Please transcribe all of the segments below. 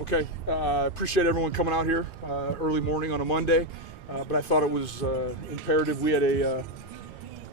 Okay, appreciate everyone coming out here early morning on a Monday, but I thought it was imperative. We had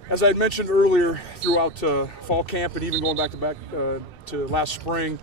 as I had mentioned earlier, throughout fall camp and even going back to last spring,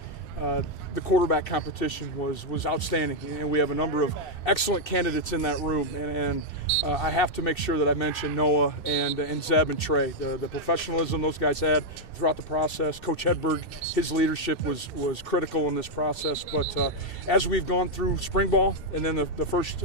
the quarterback competition was outstanding, and we have a number of excellent candidates in that room. And I have to make sure that I mention Noah and Zeb and Trey, the professionalism those guys had throughout the process. Coach Hedberg, his leadership was critical in this process. But as we've gone through spring ball and then the first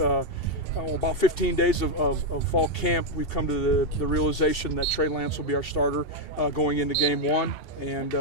about 15 days of fall camp, we've come to the realization that Trey Lance will be our starter going into game one. And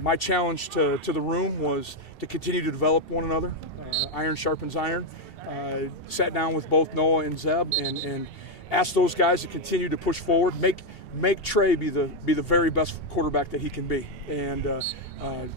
my challenge to the room was to continue to develop one another. Iron sharpens iron. Sat down with both Noah and Zeb and asked those guys to continue to push forward, make Trey be the very best quarterback that he can be, and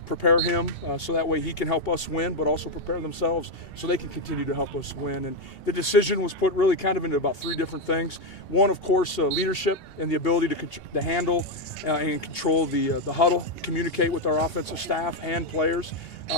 prepare him so that way he can help us win, but also prepare themselves so they can continue to help us win. And the decision was put really kind of into about three different things. One, of course, leadership and the ability to handle and control the huddle, communicate with our offensive staff and players.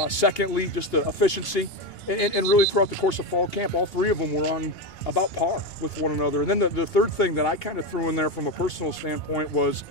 Secondly, just the efficiency. And really throughout the course of fall camp, all three of them were on about par with one another. And then the third thing that I kind of threw in there from a personal standpoint was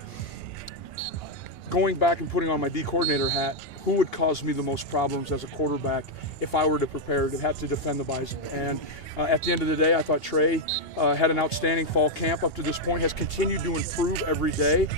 going back and putting on my D coordinator hat. Who would cause me the most problems as a quarterback if I were to prepare to have to defend the Bison? And at the end of the day, I thought Trey had an outstanding fall camp up to this point, has continued to improve every day.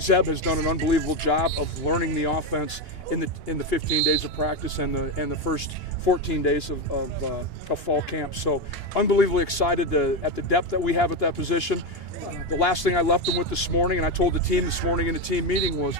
Zeb has done an unbelievable job of learning the offense in the 15 days of practice and the first 14 days of fall camp. So unbelievably excited at the depth that we have at that position. The last thing I left them with this morning, and I told the team this morning in the team meeting, was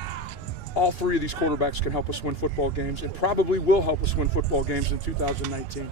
all three of these quarterbacks can help us win football games and probably will help us win football games in 2019.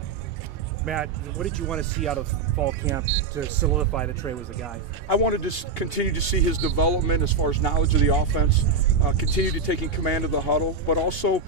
Matt, what did you want to see out of fall camp to solidify that Trey was the guy? I wanted to continue to see his development as far as knowledge of the offense, continue to taking command of the huddle, but also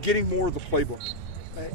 getting more of the playbook.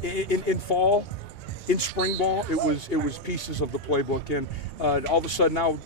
In fall, in spring ball, it was pieces of the playbook, and all of a sudden now,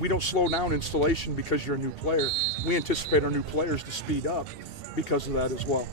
we don't slow down installation because you're a new player. We anticipate our new players to speed up because of that as well,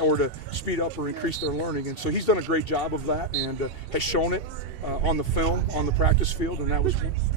or to speed up or increase their learning. And so he's done a great job of that and has shown it on the film, on the practice field, and that was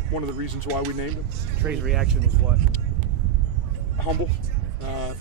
one of the reasons why we named him. Trey's reaction was what? Humble.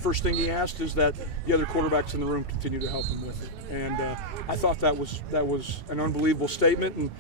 First thing he asked is that the other quarterbacks in the room continue to help him with it, and I thought that was an unbelievable statement. And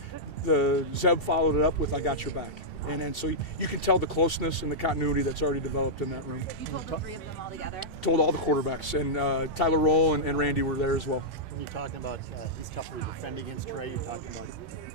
Zeb followed it up with, "I got your back," and so you can tell the closeness and the continuity that's already developed in that room. You told the three of them all together? Told all the quarterbacks, and Tyler Roll and Randy were there as well. When you're talking about he's tougher to defend against Trey, you're talking about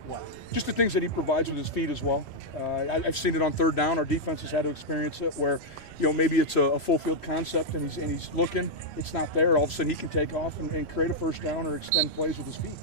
what? Just the things that he provides with his feet as well. I've seen it on third down. Our defense has had to experience it where, maybe it's a full field concept and he's looking, it's not there. All of a sudden he can take off and create a first down or extend plays with his feet.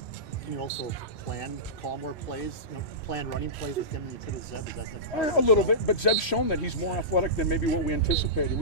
Can you also call more plays, plan running plays with him than you could with Zeb? Is that A little bit, but Zeb's shown that he's more athletic than maybe what we anticipated.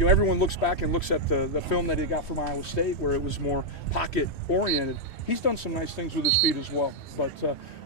Everyone looks back and looks at the film that he got from Iowa State where it was more pocket oriented. He's done some nice things with his feet as well, but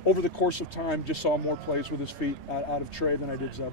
over the course of time, just saw more plays with his feet out of Trey than I did Zeb.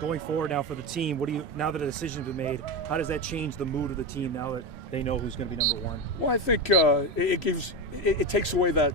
Going forward now for the team, now that a decision's been made, how does that change the mood of the team now that they know who's going to be number one? Well, I think it takes away that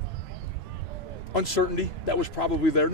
uncertainty that was probably there.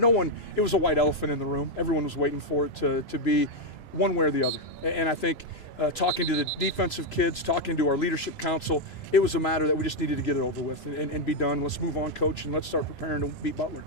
It was a white elephant in the room. Everyone was waiting for it to be one way or the other. And I think talking to the defensive kids, talking to our leadership council, it was a matter that we just needed to get it over with and be done. Let's move on, coach, and let's start preparing to beat Butler.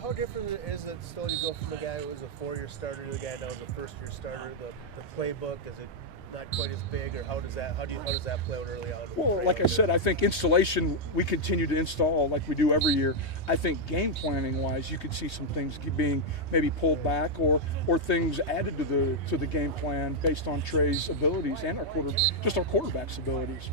How different is it still to go from the guy who was a four-year starter to the guy that was a first-year starter? The playbook, is it not quite as big, or how does that play out early on? Well, like I said, I think installation, we continue to install like we do every year. I think game planning wise, you could see some things being maybe pulled back or things added to the game plan based on Trey's abilities and our quarterback's abilities.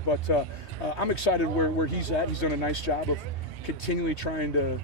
But I'm excited where he's at. He's done a nice job of continually trying to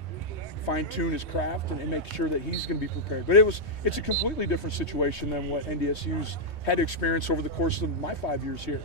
fine-tune his craft and make sure that he's going to be prepared. But it's a completely different situation than what NDSU's had to experience over the course of my 5 years here.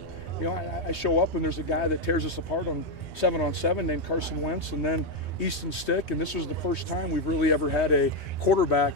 I show up and there's a guy that tears us apart on 7-on-7 named Carson Wentz, and then Easton Stick, and this was the first time we've really ever had a quarterback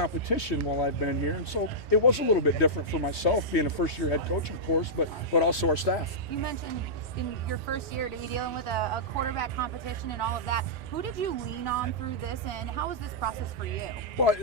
competition while I've been here, and so it was a little bit different for myself, being a first-year head coach, of course, but also our staff. You mentioned in your first year to be dealing with a quarterback competition and all of that. Who did you lean on through this, and how was this process for you? Well,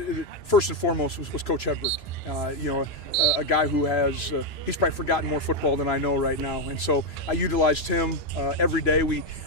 first and foremost was Coach Hedberg. A guy who has, he's probably forgotten more football than I know right now. And so I utilized him every day.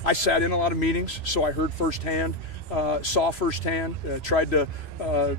I sat in a lot of meetings, so I heard firsthand, saw firsthand, tried to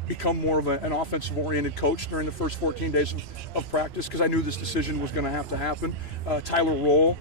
become more of an offensive-oriented coach during the first 14 days of practice, because I knew this decision was going to have to happen. Tyler Roll.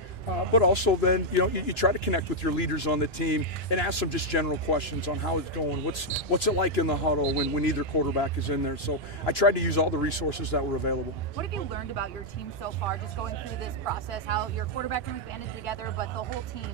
But also then, you try to connect with your leaders on the team and ask them just general questions on how it's going. What's it like in the huddle when either quarterback is in there? So I tried to use all the resources that were available. What have you learned about your team so far, just going through this process, how your quarterback room banded together, but the whole team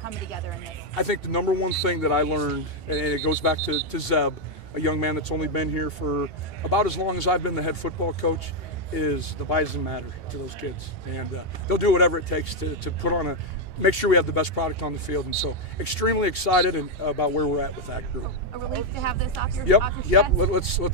coming together in this? I think the number one thing that I learned, and it goes back to Zeb, a young man that's only been here for about as long as I've been the head football coach, is the Bison matter to those kids, and they'll do whatever it takes to put on make sure we have the best product on the field. And so extremely excited about where we're at with that group. A relief to have this off your Yep.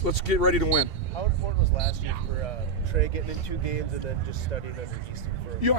Let's get ready to win. How important was last year for Trey getting in 2 games and then just studying under Easton for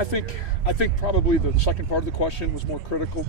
I think probably the second part of the question was more critical.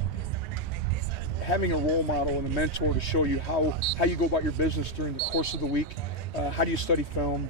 Having a role model and a mentor to show you how you go about your business during the course of the week. How do you study film?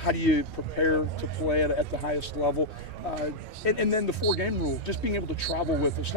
How do you prepare to play at the highest level? And then the 4-game rule, just being able to travel with us.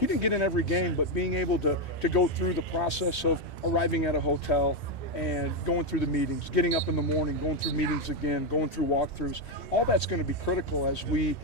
He didn't get in every game, but being able to go through the process of arriving at a hotel and going through the meetings, getting up in the morning, going through meetings again, going through walkthroughs. All that's going to be critical as we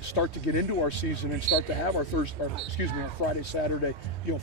start to get into our season and start to have our Friday, Saturday,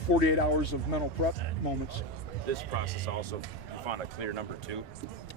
48 hours of mental prep moments. This process also found a clear number 2.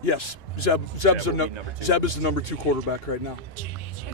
Yes, Zeb is the number 2 quarterback right now. Is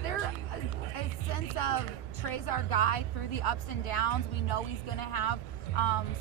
there a sense of Trey's our guy through the ups and downs? We know he's going to have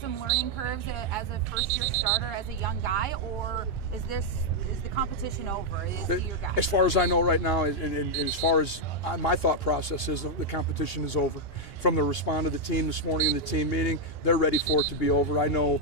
some learning curves as a first-year starter, as a young guy, or is the competition over? Is he your guy? As far as I know right now, and as far as my thought process is, the competition is over. From the respond of the team this morning in the team meeting, they're ready for it to be over. I know,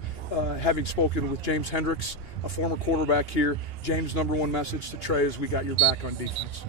having spoken with James Hendricks, a former quarterback here, James' number 1 message to Trey is, we got your back on defense.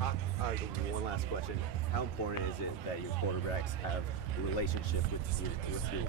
One last question. How important is it that your quarterbacks have a relationship with your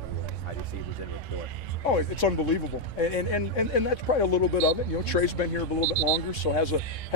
wide receivers and rapport? Oh, it's unbelievable, and that's probably a little bit of it. Trey's been here a little bit longer, so has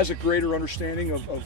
a greater understanding of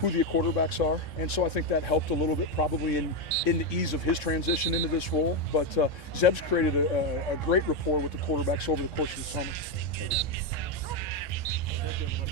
who the quarterbacks are, and so I think that helped a little bit probably in the ease of his transition into this role. But Zeb's created a great rapport with the quarterbacks over the course of the summer.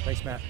Thanks, Matt.